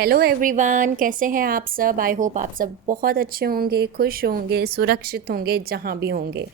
Hello everyone, कैसे हैं आप सब। आई होप आप सब बहुत अच्छे होंगे, खुश होंगे, सुरक्षित होंगे जहाँ भी होंगे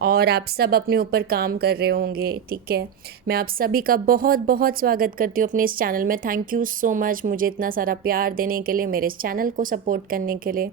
और आप सब अपने ऊपर काम कर रहे होंगे। ठीक है, मैं आप सभी का बहुत बहुत स्वागत करती हूँ अपने इस चैनल में। थैंक यू सो मच मुझे इतना सारा प्यार देने के लिए, मेरे इस चैनल को सपोर्ट करने के लिए।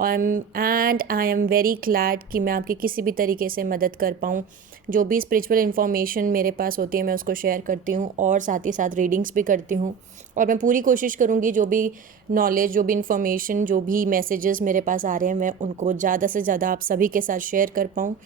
And I am very glad कि मैं आपकी किसी भी तरीके से मदद कर पाऊँ। जो भी स्पिरिचुअल इन्फॉर्मेशन मेरे पास होती है मैं उसको शेयर करती हूँ और साथ ही साथ रीडिंग्स भी करती हूँ। और मैं पूरी कोशिश करूँगी जो भी नॉलेज, जो भी इन्फॉर्मेशन, जो भी मैसेजेस मेरे पास आ रहे हैं मैं उनको ज़्यादा से ज़्यादा आप सभी के साथ शेयर कर पाऊँ,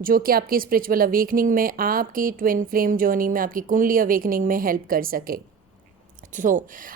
जो कि आपकी स्पिरिचुअल अवेकनिंग में, आपकी ट्विन फ्लेम जर्नी में, आपकी कुंडली अवेकनिंग में हेल्प कर सके।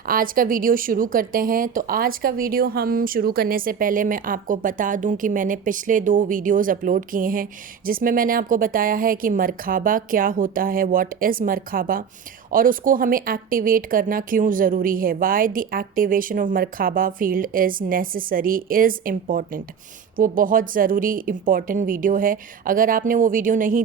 आज का वीडियो शुरू करते हैं। तो आज का वीडियो हम शुरू करने से पहले मैं आपको बता दूं कि मैंने पिछले 2 वीडियोस अपलोड किए हैं जिसमें मैंने आपको बताया है कि मरखाबा क्या होता है, व्हाट इज़ मरखाबा, और उसको हमें एक्टिवेट करना क्यों ज़रूरी है, why the activation of merkaba field is necessary, is important. वो बहुत ज़रूरी इम्पॉर्टेंट वीडियो है। अगर आपने वो वीडियो नहीं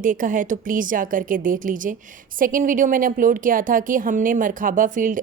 देखा है तो प्लीज़ जा कर के देख लीजिए। सेकंड वीडियो मैंने अपलोड किया था कि हमने मरखाबा फील्ड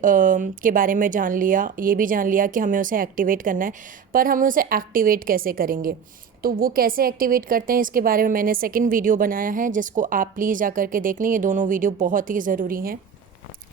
के बारे में जान लिया, ये भी जान लिया कि हमें उसे एक्टिवेट करना है, पर हम उसे एक्टिवेट कैसे करेंगे, तो वो कैसे एक्टिवेट करते हैं इसके बारे में मैंने सेकंड वीडियो बनाया है, जिसको आप प्लीज़ जा कर के देख लें। ये दोनों वीडियो बहुत ही ज़रूरी हैं।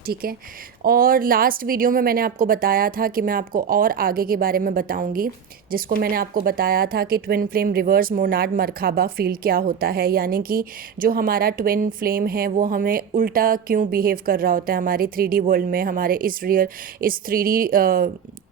ठीक है, और लास्ट वीडियो में मैंने आपको बताया था कि मैं आपको और आगे के बारे में बताऊंगी, जिसको मैंने आपको बताया था कि twin flame reverse monad merkaba field क्या होता है, यानी कि जो हमारा ट्विन फ्लेम है वो हमें उल्टा क्यों बिहेव कर रहा होता है हमारी 3D वर्ल्ड में, हमारे इस 3D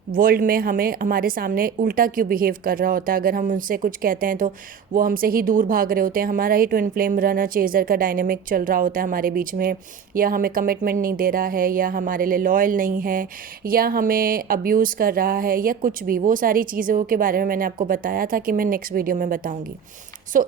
वर्ल्ड में हमें हमारे सामने उल्टा क्यों बिहेव कर रहा होता है। अगर हम उनसे कुछ कहते हैं तो वो हमसे ही दूर भाग रहे होते हैं। हमारा ही ट्विन फ्लेम रनर चेजर का डायनेमिक चल रहा होता है हमारे बीच में, या हमें कमिटमेंट नहीं दे रहा है, या हमारे लिए लॉयल नहीं है, या हमें अब्यूज़ कर रहा है, या कुछ भी। वो सारी चीज़ों के बारे में मैंने आपको बताया था कि मैं नेक्स्ट वीडियो में बताऊँगी।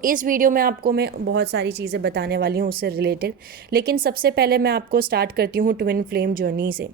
इस वीडियो में आपको मैं बहुत सारी चीज़ें बताने वाली हूँ उससे रिलेटेड। लेकिन सबसे पहले मैं आपको स्टार्ट करती हूँ ट्विन फ्लेम जर्नी से।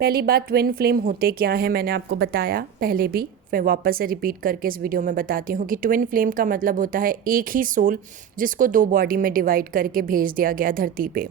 पहली बात, ट्विन फ्लेम होते क्या हैं मैंने आपको बताया पहले भी, मैं वापस से रिपीट करके इस वीडियो में बताती हूँ कि ट्विन फ्लेम का मतलब होता है एक ही सोल जिसको 2 बॉडी में डिवाइड करके भेज दिया गया धरती पे।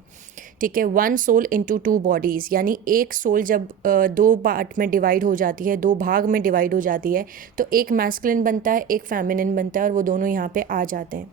ठीक है, 1 सोल इनटू 2 बॉडीज़, यानी एक सोल जब 2 पार्ट में डिवाइड हो जाती है, 2 भाग में डिवाइड हो जाती है, तो एक मैस्कुलिन बनता है, एक फेमिनिन बनता है, और वो दोनों यहाँ पे आ जाते हैं।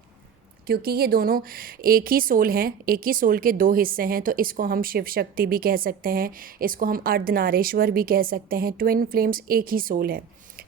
क्योंकि ये दोनों एक ही सोल हैं, एक ही सोल के 2 हिस्से हैं, तो इसको हम शिव शक्ति भी कह सकते हैं, इसको हम अर्धनारेश्वर भी कह सकते हैं। ट्विन फ्लेम्स एक ही सोल है।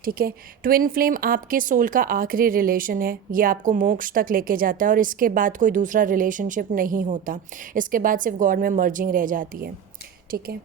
ठीक है, ट्विन फ्लेम आपके सोल का आखिरी रिलेशन है, ये आपको मोक्ष तक लेके जाता है और इसके बाद कोई दूसरा रिलेशनशिप नहीं होता। इसके बाद सिर्फ गॉड में मर्जिंग रह जाती है। ठीक है,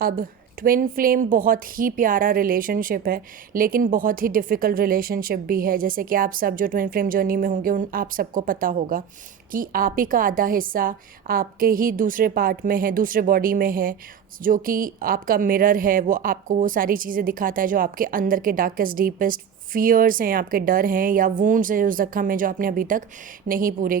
अब ट्विन फ्लेम बहुत ही प्यारा रिलेशनशिप है, लेकिन बहुत ही डिफ़िकल्ट रिलेशनशिप भी है। जैसे कि आप सब जो ट्विन फ्लेम जर्नी में होंगे उन आप सबको पता होगा कि आप ही का आधा हिस्सा आपके ही दूसरे पार्ट में है, दूसरे बॉडी में है, जो कि आपका मिरर है। वो आपको वो सारी चीज़ें दिखाता है जो आपके अंदर के डार्केस्ट डीपेस्ट फियर्स हैं, आपके डर हैं, या वूंड्स हैं, जो जख्म हैं जो आपने अभी तक नहीं पूरे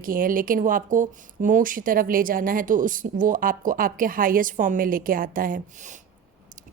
किए हैं, लेकिन वो आपको मोक्ष की तरफ ले जाना है, तो वो आपको आपके हाईएस्ट फॉर्म में लेके आता है।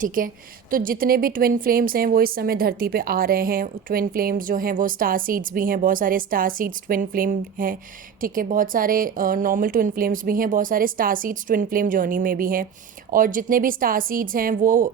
ठीक है, तो जितने भी ट्विन फ्लेम्स हैं वो इस समय धरती पे आ रहे हैं। ट्विन फ्लेम्स जो हैं वो स्टार सीड्स भी हैं, बहुत सारे स्टार सीड्स ट्विन फ्लेम हैं। ठीक है, बहुत सारे नॉर्मल ट्विन फ्लेम्स भी हैं, बहुत सारे star seeds twin flame journey में भी हैं। और जितने भी स्टार सीड्स हैं वो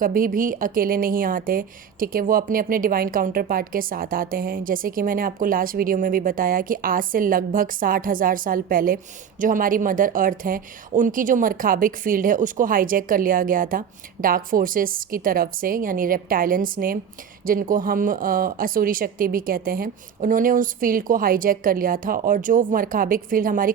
कभी भी अकेले नहीं आते। ठीक है, वो अपने अपने डिवाइन काउंटर पार्ट के साथ आते हैं। जैसे कि मैंने आपको लास्ट वीडियो में भी बताया कि आज से लगभग 60,000 साल पहले जो हमारी मदर अर्थ हैं, उनकी जो मरखाबिक फील्ड है उसको हाईजैक कर लिया गया था डार्क फोर्सेस की तरफ से, यानी रेप्टाइलेंस ने, जिनको हम असुरी शक्ति भी कहते हैं। उन्होंने उस फील्ड को हाईजैक कर लिया था, और जो मरखाबिक फील्ड हमारी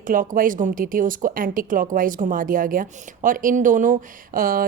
क्लॉकवाइज घूमती थी उसको एंटी क्लॉकवाइज घुमा दिया गया, और इन दोनों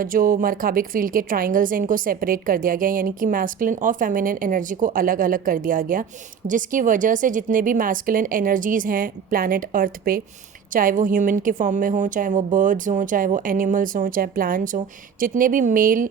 जो मरखाबिक फील्ड के ट्राइंगल्स हैं इनको सेपरेट कर दिया गया, यानी कि मैस्कुलिन और फेमिनिन एनर्जी को अलग अलग कर दिया गया, जिसकी वजह से जितने भी मैस्कुलिन एनर्जीज़ हैं प्लैनेट अर्थ पे, चाहे वो ह्यूमन के फॉर्म में हों, चाहे वो बर्ड्स हों, चाहे वो एनिमल्स हों, चाहे प्लांट्स हों, जितने भी मेल्स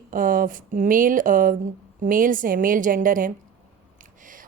हैं, मेल जेंडर हैं,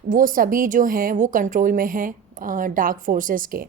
वो सभी जो हैं वो कंट्रोल में हैं डार्क फोर्सेस के।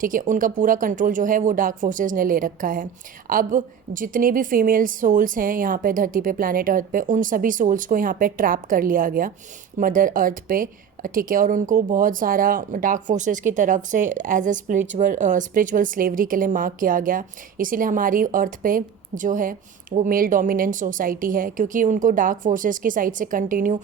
ठीक है, उनका पूरा कंट्रोल जो है वो डार्क फोर्सेस ने ले रखा है। अब जितने भी फीमेल सोल्स हैं यहाँ पे धरती पे, प्लैनेट अर्थ पे, उन सभी सोल्स को यहाँ पे ट्रैप कर लिया गया मदर अर्थ पे। ठीक है, और उनको बहुत सारा डार्क फोर्सेस की तरफ से एज ए स्पिरिचुअल स्लेवरी के लिए मार्क किया गया। इसीलिए हमारी अर्थ पे जो है वो मेल डोमिनेंट सोसाइटी है, क्योंकि उनको डार्क फोर्सेस की साइड से कंटिन्यू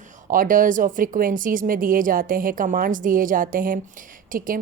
ऑर्डर्स और फ्रिक्वेंसीज़ में दिए जाते हैं, कमांड्स दिए जाते हैं। ठीक है,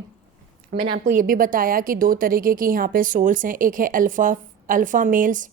मैंने आपको ये भी बताया कि दो तरीके की यहाँ पे सोल्स हैं, एक है अल्फ़ा मेल्स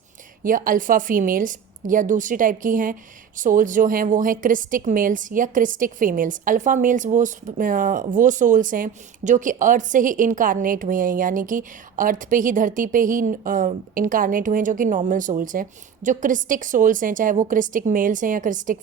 या अल्फ़ा फीमेल्स, या दूसरी टाइप की हैं सोल्स जो हैं वो हैं क्रिस्टिक मेल्स या क्रिस्टिक फीमेल्स। अल्फ़ा मेल्स वो सोल्स हैं जो कि अर्थ से ही इनकारनेट हुए हैं, यानी कि अर्थ पे ही, धरती पे ही इनकारनेट हुए हैं, जो कि नॉर्मल सोल्स हैं। जो क्रिस्टिक सोल्स हैं, चाहे वो क्रिस्टिक मेल्स हैं या क्रिस्टिक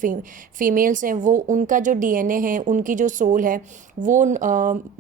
फीमेल्स हैं, वो उनका जो डीएनए है, उनकी जो सोल है वो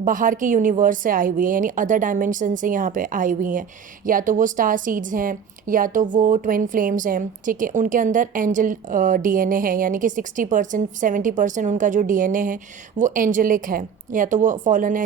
बाहर के यूनिवर्स से आई हुई है, यानी अदर डायमेंशन से यहाँ पे आई हुई हैं। या तो वो स्टार सीड्स हैं या तो वो ट्विन फ्लेम्स हैं। ठीक है, उनके अंदर एंजल डीएनए है, यानी कि 60% 70% उनका जो डीएनए है वो एंजलिक है, या तो वो फॉलन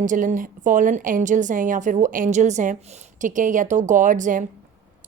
एंजल्स हैं या फिर वो एंजल्स हैं। ठीक है, या तो गॉड्स हैं,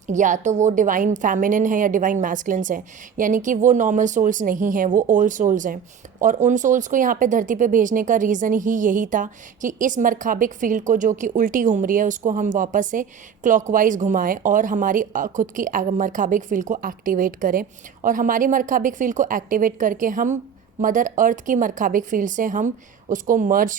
या तो वो डिवाइन फेमिनिन है या डिवाइन मैस्कुलिन्स हैं, यानी कि वो नॉर्मल सोल्स नहीं हैं, वो ओल्ड सोल्स हैं। और उन सोल्स को यहाँ पे धरती पे भेजने का रीज़न ही यही था कि इस मरखाबिक फील्ड को, जो कि उल्टी घूम रही है, उसको हम वापस से क्लॉकवाइज घुमाएं और हमारी खुद की मरखाबिक फील्ड को एक्टिवेट करें। और हमारी मरखाबिक फील्ड को एक्टिवेट करके हम मदर अर्थ की मरखाबिक फील्ड से हम उसको मर्ज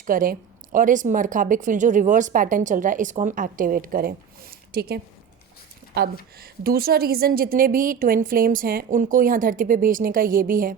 करें और इस मरखाबिक फील्ड जो रिवर्स पैटर्न चल रहा है इसको हम एक्टिवेट करें। ठीक है, अब दूसरा रीज़न जितने भी ट्विन फ्लेम्स हैं उनको यहाँ धरती पे भेजने का ये भी है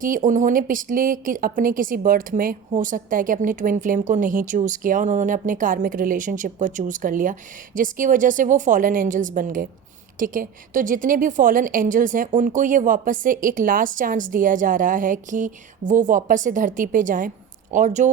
कि उन्होंने अपने किसी बर्थ में, हो सकता है कि अपने ट्विन फ्लेम को नहीं चूज़ किया और उन्होंने अपने कार्मिक रिलेशनशिप को चूज़ कर लिया, जिसकी वजह से वो फॉलन एंजल्स बन गए। ठीक है, तो जितने भी फॉलन एंजल्स हैं उनको ये वापस से एक लास्ट चांस दिया जा रहा है कि वो वापस से धरती पे जाएं और जो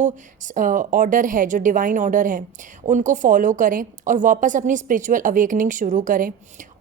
ऑर्डर है, जो डिवाइन ऑर्डर है, उनको फॉलो करें और वापस अपनी स्पिरिचुअल अवेकनिंग शुरू करें।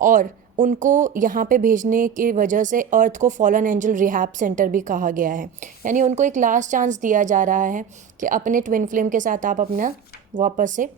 और उनको यहाँ पे भेजने की वजह से अर्थ को फॉलन एंजल रिहैब सेंटर भी कहा गया है, यानी उनको एक लास्ट चांस दिया जा रहा है कि अपने ट्विन फ्लेम के साथ आप अपना वापस से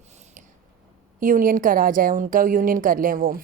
यूनियन करा जाए, उनका यूनियन कर लें वो।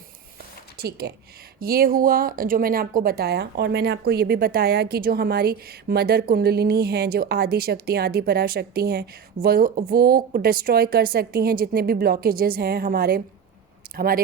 ठीक है, ये हुआ जो मैंने आपको बताया। और मैंने आपको ये भी बताया कि जो हमारी मदर कुंडलिनी हैं, जो आदि शक्ति, आदि पराशक्ति हैं, वो डिस्ट्रॉय कर सकती हैं जितने भी ब्लॉकेजेस हैं हमारे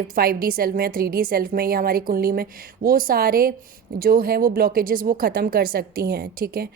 5D सेल्फ में, 3D सेल्फ में या हमारी कुंडली में, वो सारे जो है वो ब्लॉकेजेस वो ख़त्म कर सकती हैं। ठीक है,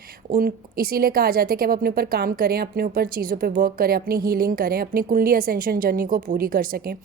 इसीलिए कहा जाता है कि आप अपने ऊपर काम करें, अपने ऊपर चीज़ों पे वर्क करें, अपनी हीलिंग करें, अपनी कुंडली असेंशन जर्नी को पूरी कर सकें।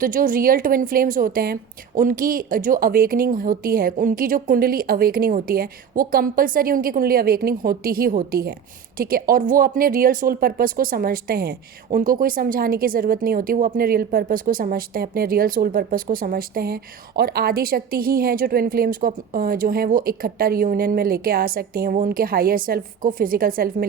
तो जो रियल ट्विन फ्लेम्स होते हैं उनकी जो अवेकनिंग होती है, उनकी जो कुंडली अवेकनिंग होती है, वो कंपलसरी उनकी कुंडली अवेकनिंग होती ही होती है। ठीक है, और वो अपने रियल सोल पर्पस को समझते हैं, उनको कोई समझाने की ज़रूरत नहीं होती, वो अपने रियल पर्पस को समझते हैं, अपने रियल सोल पर्पस को समझते हैं। और आदि शक्ति ही हैं जो ट्विन फ्लेम्स को जो हैं वो इकट्ठा रियूनियन में लेके आ सकती हैं, वो उनके हायर सेल्फ को फिजिकल सेल्फ में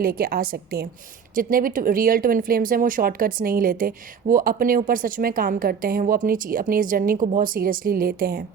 लेके आ सकती हैं। जितने भी रियल ट्विन फ्लेम्स हैं वो शॉर्टकट्स नहीं लेते, वो अपने ऊपर सच में काम करते हैं, वो अपनी इस जर्नी को बहुत सीरियसली लेते हैं।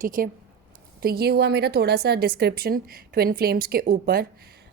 ठीक है, तो ये हुआ मेरा थोड़ा सा डिस्क्रिप्शन ट्विन फ्लेम्स के ऊपर।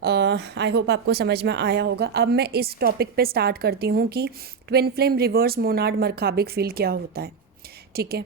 आई होप आपको समझ में आया होगा। अब मैं इस टॉपिक पे स्टार्ट करती हूँ कि twin flame reverse monad merkabic field क्या होता है। ठीक है,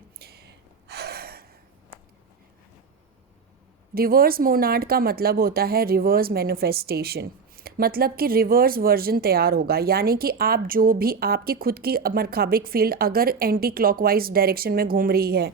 रिवर्स मोनाड का मतलब होता है रिवर्स मैनिफेस्टेशन, मतलब कि रिवर्स वर्जन तैयार होगा, यानी कि आप जो भी आपकी खुद की मरखाबिक फील्ड अगर एंटी क्लॉकवाइज डायरेक्शन में घूम रही है,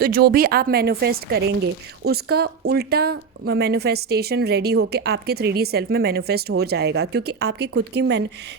तो जो भी आप मैनिफेस्ट करेंगे उसका उल्टा मैनिफेस्टेशन रेडी होके आपके 3D सेल्फ में मैनिफेस्ट हो जाएगा, क्योंकि आपकी खुद की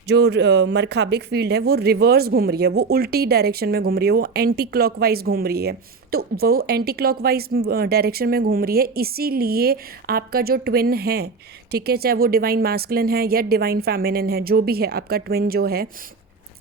जो मरखाबिक फील्ड है वो रिवर्स घूम रही है, वो उल्टी डायरेक्शन में घूम रही है, वो एंटी क्लॉकवाइज घूम रही है। तो वो एंटी क्लॉकवाइज डायरेक्शन में घूम रही है, इसीलिए आपका जो ट्विन है, ठीक है, चाहे वो डिवाइन मैस्कुलिन है या डिवाइन फेमिनिन है, जो भी है आपका ट्विन जो है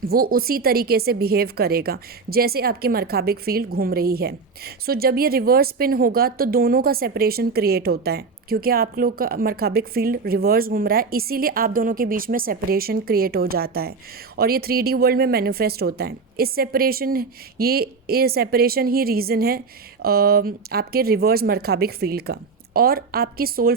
वो उसी तरीके से बिहेव करेगा जैसे आपकी मरखाबिक फील्ड घूम रही है। सो जब ये रिवर्स स्पिन होगा तो दोनों का सेपरेशन क्रिएट होता है, क्योंकि आप लोग का मरखाबिक फील्ड रिवर्स घूम रहा है, इसीलिए आप दोनों के बीच में सेपरेशन क्रिएट हो जाता है और ये 3D वर्ल्ड में मैनिफेस्ट होता है। इस सेपरेशन ये सेपरेशन ही रीज़न है आपके रिवर्स मरखाबिक फील्ड का और आपकी सोल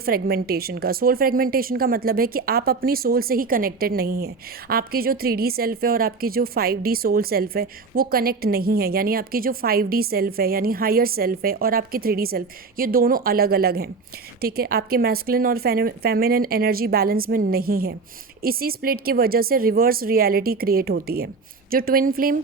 फ्रेगमेंटेशन का। सोल फ्रेगमेंटेशन का मतलब है कि आप अपनी सोल से ही कनेक्टेड नहीं हैं, आपकी जो 3D सेल्फ है और आपकी जो 5D सोल सेल्फ है वो कनेक्ट नहीं है, यानी आपकी जो 5D सेल्फ है यानी हायर सेल्फ है और आपकी 3D सेल्फ, ये दोनों अलग अलग हैं। ठीक है, आपके मैस्कुलिन और फेमिनिन एनर्जी बैलेंस में नहीं है। इसी स्प्लिट की वजह से रिवर्स रियलिटी क्रिएट होती है। जो ट्विन फ्लेम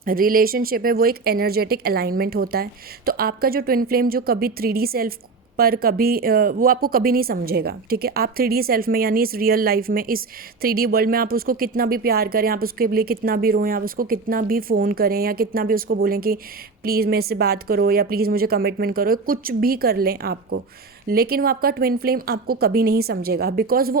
रिलेशनशिप है वो एक एनर्जेटिक अलाइनमेंट होता है। तो आपका जो ट्विन फ्लेम जो कभी 3D सेल्फ पर कभी वो आपको कभी नहीं समझेगा, ठीक है। आप 3D सेल्फ में यानी इस रियल लाइफ में, इस 3D वर्ल्ड में आप उसको कितना भी प्यार करें, आप उसके लिए कितना भी रोएं, आप उसको कितना भी फ़ोन करें या कितना भी उसको बोलें कि प्लीज़ मेरे से बात करो या प्लीज़ मुझे कमिटमेंट करो, कुछ भी कर लें आपको, लेकिन वो आपका ट्विन फ्लेम आपको कभी नहीं समझेगा, बिकॉज वो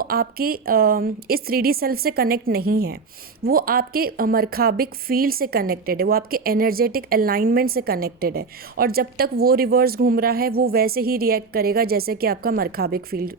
आपकी इस 3D सेल्फ से कनेक्ट नहीं है। वो आपके मरखाबिक फील्ड से कनेक्टेड है, वो आपके एनर्जेटिक अलाइनमेंट से कनेक्टेड है। और जब तक वो रिवर्स घूम रहा है वो वैसे ही रिएक्ट करेगा जैसे कि आपका मरखाबिक फील्ड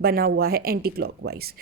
बना हुआ है एंटी क्लॉकवाइज।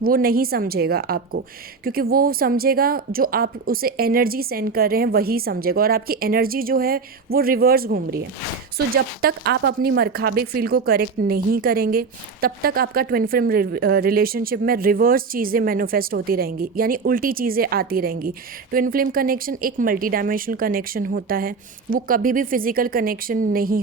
वो नहीं समझेगा आपको, क्योंकि वो समझेगा जो आप उसे एनर्जी सेंड कर रहे हैं वही समझेगा, और आपकी एनर्जी जो है वो रिवर्स घूम रही है। सो जब तक आप अपनी मरखाबिक फील्ड को करेक्ट नहीं करेंगे तब तक आपका ट्विन फ्लेम रिलेशनशिप में रिवर्स चीज़ें मैनिफेस्ट होती रहेंगी, यानी उल्टी चीज़ें आती रहेंगी। ट्विन फ्लेम कनेक्शन एक मल्टी डायमेंशनल कनेक्शन होता है, वो कभी भी फिजिकल कनेक्शन नहीं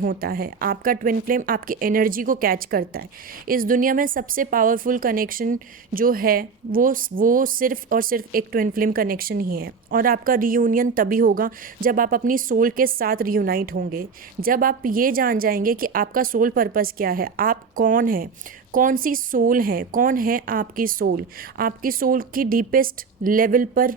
होता है। आपका ट्विन फ्लेम आपकी एनर्जी को कैच करता है। इस दुनिया में सबसे पावरफुल कनेक्शन जो है वो सिर्फ और सिर्फ एक ट्विन फ्लेम कनेक्शन ही है। और आपका रियूनियन तभी होगा जब आप अपनी सोल के साथ रियूनाइट होंगे, जब आप ये जान जाएंगे कि आपका सोल पर्पस क्या है, आप कौन हैं, कौन सी सोल है, कौन है आपकी सोल। आपकी सोल की डीपेस्ट लेवल पर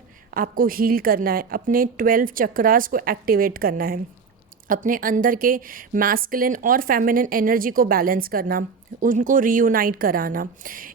आपको हील करना है, अपने 12 चक्रास को एक्टिवेट करना है, अपने अंदर के मैस्कुलिन और फेमिनिन एनर्जी को बैलेंस करना, उनको रीयूनाइट कराना।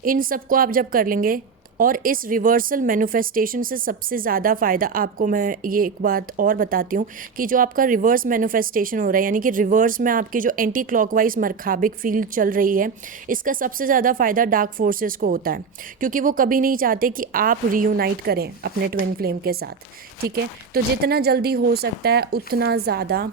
इन सब को आप जब कर लेंगे, और इस रिवर्सल मैनिफेस्टेशन से सबसे ज़्यादा फ़ायदा आपको मैं ये एक बात और बताती हूँ कि जो आपका रिवर्स मैनिफेस्टेशन हो रहा है, यानी कि रिवर्स में आपकी जो एंटी क्लॉकवाइज मरखाबिक फील्ड चल रही है, इसका सबसे ज़्यादा फ़ायदा डार्क फोर्सेस को होता है, क्योंकि वो कभी नहीं चाहते कि आप रीयूनाइट करें अपने ट्विन फ्लेम के साथ, ठीक है। तो जितना जल्दी हो सकता है उतना ज़्यादा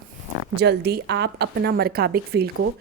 जल्दी आप अपना मरखाबिक फील्ड को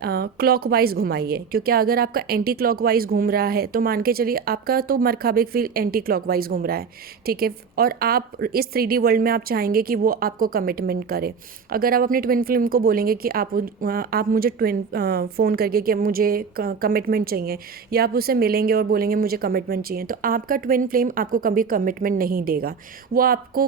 क्लॉकवाइज घुमाइए, क्योंकि अगर आपका एंटी क्लॉकवाइज घूम रहा है तो मान के चलिए आपका तो मरखाबिक फील्ड एंटी क्लॉकवाइज घूम रहा है, ठीक है। और आप इस 3D वर्ल्ड में आप चाहेंगे कि वो आपको कमिटमेंट करे। अगर आप अपने ट्विन फ्लेम को बोलेंगे कि आप मुझे फ़ोन करके कि मुझे कमिटमेंट चाहिए, या आप उससे मिलेंगे और बोलेंगे मुझे कमिटमेंट चाहिए, तो आपका ट्विन फ्लेम आपको कभी कमिटमेंट नहीं देगा। वो आपको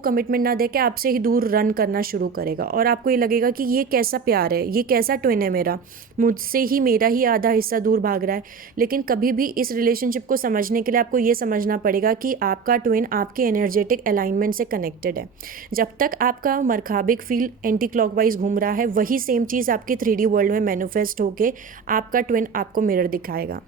कमिटमेंट ना दे के आपसे ही दूर रन करना शुरू करेगा, और आपको ये लगेगा कि ये कैसा प्यार है, ये कैसा ट्विन है मेरा, मुझसे ही मेरा ही आधा हिस्सा दूर भाग रहा है। लेकिन कभी भी इस रिलेशनशिप को समझने के लिए आपको ये समझना पड़ेगा कि आपका ट्विन आपके एनर्जेटिक अलाइनमेंट से कनेक्टेड है। जब तक आपका मरखाबिक फील्ड एंटी क्लॉकवाइज घूम रहा है, वही सेम चीज़ आपकी 3D वर्ल्ड में मैनिफेस्ट होके आपका ट्विन आपको मिरर दिखाएगा।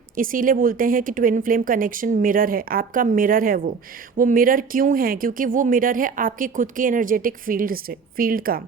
इसीलिए बोलते हैं कि ट्विन फ्लेम कनेक्शन मिरर है, आपका मिरर है वो मिरर क्यों है? क्योंकि वो मिरर है आपकी खुद की एनर्जेटिक फील्ड का,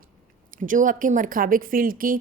जो आपके मरखाबिक फील्ड की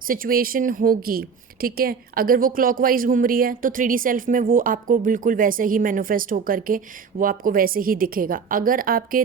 सिचुएशन होगी, ठीक है। अगर वो क्लॉकवाइज घूम रही है तो 3D सेल्फ में वो आपको बिल्कुल वैसे ही मैनिफेस्ट होकर के वो आपको वैसे ही दिखेगा। अगर आपके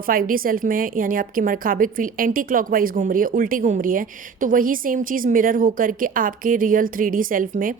5D सेल्फ में यानी आपकी मरखाबिक फील्ड एंटी क्लॉकवाइज घूम रही है, उल्टी घूम रही है, तो वही सेम चीज़ मिरर होकर के आपके रियल 3D सेल्फ में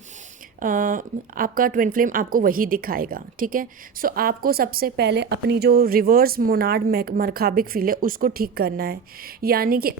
आपका ट्विन फ्लेम आपको वही दिखाएगा, ठीक है। सो आपको सबसे पहले अपनी जो रिवर्स मोनाड मरखाबिक फील्ड है उसको ठीक करना है, यानी कि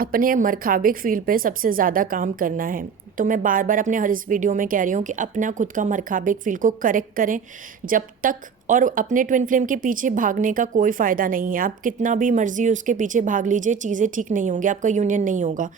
अपने मरखाबिक फील्ड पे सबसे ज़्यादा काम करना है। तो मैं बार बार अपने हर इस वीडियो में कह रही हूँ कि अपना खुद का मरखाबिक फील्ड को करेक्ट करें जब तक, और अपने ट्विन फ्लेम के पीछे भागने का कोई फ़ायदा नहीं है। आप कितना भी मर्जी उसके पीछे भाग लीजिए, चीज़ें ठीक नहीं होंगी, आपका यूनियन नहीं होगा।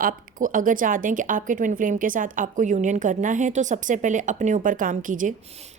आपको अगर चाहते हैं कि आपके ट्विन फ्लेम के साथ आपको यूनियन करना है तो सबसे पहले अपने ऊपर काम कीजिए,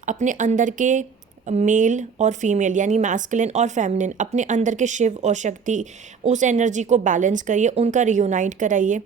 अपने अंदर के मेल और फीमेल यानी मैस्कुलिन और फेमिनिन, अपने अंदर के शिव और शक्ति, उस एनर्जी को बैलेंस करिए, उनका रियूनाइट कराइए,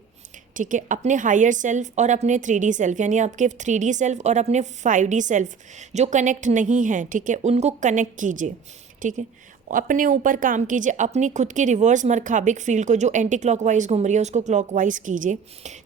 ठीक है। अपने हायर सेल्फ और अपने 3D सेल्फ यानी आपके 3D सेल्फ और अपने 5D सेल्फ जो कनेक्ट नहीं हैं, ठीक है, उनको कनेक्ट कीजिए, ठीक है। अपने ऊपर काम कीजिए, अपनी खुद की रिवर्स मरखाबिक फील्ड को जो एंटी क्लॉकवाइज घूम रही है उसको क्लॉकवाइज कीजिए।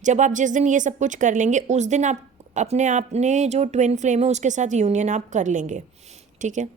जब आप जिस दिन ये सब कुछ कर लेंगे उस दिन आप अपने जो ट्विन फ्लेम है उसके साथ यूनियन आप कर लेंगे, ठीक है।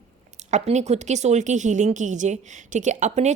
अपनी खुद की सोल की हीलिंग कीजिए, ठीक है। अपने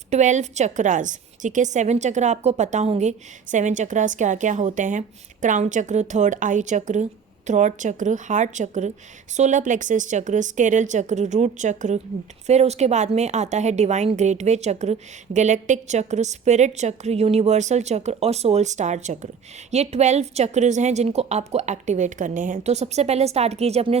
12 चक्रास, ठीक है, 7 चक्र आपको पता होंगे, 7 चक्रास क्या क्या होते हैं। क्राउन चक्र, थर्ड आई चक्र, थ्रॉट चक्र, हार्ट चक्र, सोलर प्लेक्सस चक्र, स्केरल चक्र, रूट चक्र, फिर उसके बाद में आता है डिवाइन ग्रेटवे चक्र, गैलेक्टिक चक्र, स्पिरिट चक्र, यूनिवर्सल चक्र और सोल स्टार चक्र। ये 12 चक्र हैं जिनको आपको एक्टिवेट करने हैं। तो सबसे पहले स्टार्ट कीजिए अपने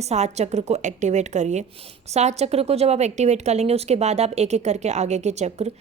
7 चक्र को एक्टिवेट करिए। 7 चक्र को जब आप एक्टिवेट कर लेंगे उसके बाद आप एक एक करके आगे के चक्र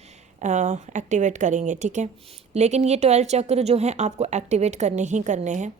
एक्टिवेट करेंगे, ठीक है। लेकिन ये 12 चक्र जो हैं आपको एक्टिवेट करने ही करने हैं।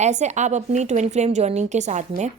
ऐसे आप अपनी ट्विन फ्लेम जर्नी के साथ में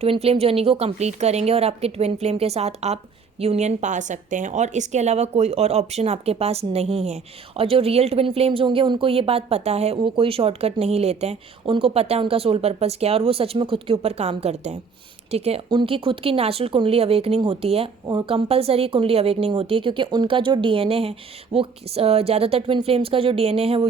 ट्विन फ्लेम जर्नी को कंप्लीट करेंगे और आपके ट्विन फ्लेम के साथ आप यूनियन पा सकते हैं, और इसके अलावा कोई और ऑप्शन आपके पास नहीं है। और जो रियल ट्विन फ्लेम्स होंगे उनको ये बात पता है, वो कोई शॉर्टकट नहीं लेते हैं, उनको पता है उनका सोल पर्पस क्या है और वो सच में खुद के ऊपर काम करते हैं, ठीक है। उनकी खुद की नेचुरल कुंडली अवेकनिंग होती है और कंपलसरी कुंडली अवेकनिंग होती है, क्योंकि उनका जो डीएनए है वो ज़्यादातर ट्विन फ्लेम्स का जो डीएनए है वो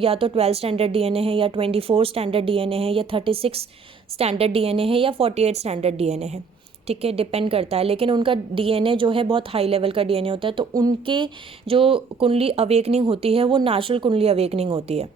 या तो 12 स्टैंडर्ड डीएनए है, या 24 स्टैंडर्ड डीएनए है, या 36 स्टैंडर्ड डीएनए है, या 48 स्टैंडर्ड डीएनए है, ठीक है, डिपेंड करता है। लेकिन उनका डीएनए जो है बहुत हाई लेवल का डीएनए होता है, तो उनके जो कुंडली अवेकनिंग होती है वो नेचुरल कुंडली अवेकनिंग होती है,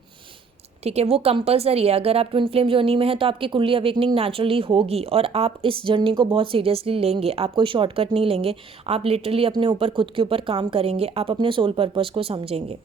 ठीक है। वो कंपलसरी है। अगर आप ट्विन फ्लेम जर्नी में है तो आपकी कुंडली अवेकनिंग नेचुरली होगी, और आप इस जर्नी को बहुत सीरियसली लेंगे। आप कोई शॉर्टकट नहीं लेंगे, आप लिटरली अपने ऊपर खुद के ऊपर काम करेंगे, आप अपने सोल पर्पस को समझेंगे,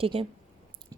ठीक है।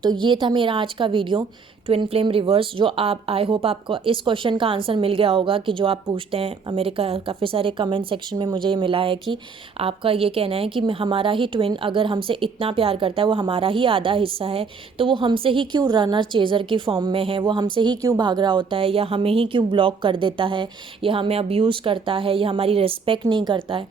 तो ये था मेरा आज का वीडियो ट्विन फ्लेम रिवर्स, जो आप आई होप आपको इस क्वेश्चन का आंसर मिल गया होगा कि जो आप पूछते हैं। मेरे काफ़ी सारे कमेंट सेक्शन में मुझे ये मिला है कि आपका ये कहना है कि हमारा ही ट्विन अगर हमसे इतना प्यार करता है, वो हमारा ही आधा हिस्सा है, तो वो हमसे ही क्यों रनर चेजर की फॉर्म में है, वो हमसे ही क्यों भाग रहा होता है, या हमें ही क्यों ब्लॉक कर देता है, या हमें अब्यूज़ करता है, या हमारी रिस्पेक्ट नहीं करता है।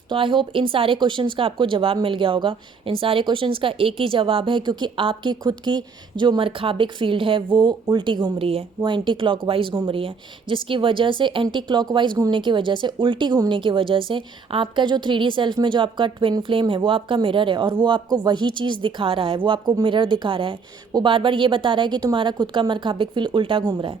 तो आई होप इन सारे क्वेश्चंस का आपको जवाब मिल गया होगा। इन सारे क्वेश्चंस का एक ही जवाब है, क्योंकि आपकी खुद की जो मरखाबिक फील्ड है वो उल्टी घूम रही है, वो एंटी क्लॉकवाइज घूम रही है, जिसकी वजह से एंटी क्लॉकवाइज घूमने की वजह से, उल्टी घूमने की वजह से आपका जो 3D सेल्फ में जो आपका ट्विन फ्लेम है वो आपका मिरर है, और वो आपको वही चीज़ दिखा रहा है, वो आपको मिरर दिखा रहा है, वो बार बार ये बता रहा है कि तुम्हारा खुद का मरखाबिक फील्ड उल्टा घूम रहा है।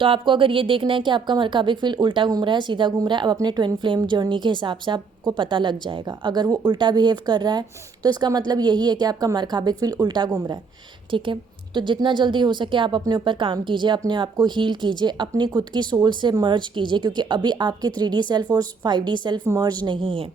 तो आपको अगर ये देखना है कि आपका मरखाबिक फील्ड उल्टा घूम रहा है, सीधा घूम रहा है, अब अपने ट्विन फ्लेम जर्नी के हिसाब से आपको पता लग जाएगा। अगर वो उल्टा बिहेव कर रहा है तो इसका मतलब यही है कि आपका मरखाबिक फील्ड उल्टा घूम रहा है, ठीक है। तो जितना जल्दी हो सके आप अपने ऊपर काम कीजिए, अपने आप को हील कीजिए, अपनी खुद की सोल से मर्ज कीजिए, क्योंकि अभी आपकी 3D सेल्फ और 5D सेल्फ मर्ज नहीं है,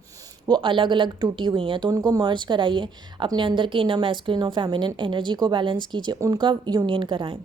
वो अलग अलग टूटी हुई हैं। तो उनको मर्ज कराइए, अपने अंदर के इनर मैस्कुलिन और फेमिनिन एनर्जी को बैलेंस कीजिए, उनका यूनियन कराएं,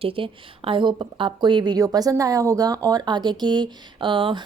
ठीक है। आई होप आपको ये वीडियो पसंद आया होगा, और आगे की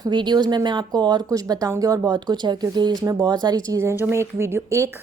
वीडियोज़ में मैं आपको और कुछ बताऊंगी, और बहुत कुछ है, क्योंकि इसमें बहुत सारी चीज़ें हैं जो मैं एक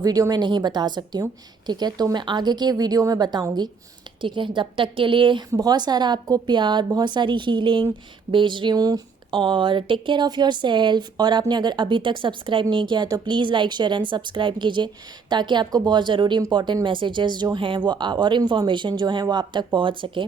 वीडियो में नहीं बता सकती हूँ, ठीक है। तो मैं आगे के वीडियो में बताऊँगी, ठीक है। जब तक के लिए बहुत सारा आपको प्यार, बहुत सारी हीलिंग भेज रही हूँ, और take care of yourself. और आपने अगर अभी तक सब्सक्राइब नहीं किया तो please like share and subscribe कीजिए, ताकि आपको बहुत ज़रूरी इंपॉर्टेंट मैसेजेस जो हैं वो और इन्फॉर्मेशन जो हैं वो आप तक पहुँच सके।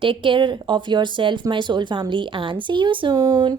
Take care of yourself my soul family, and see you soon.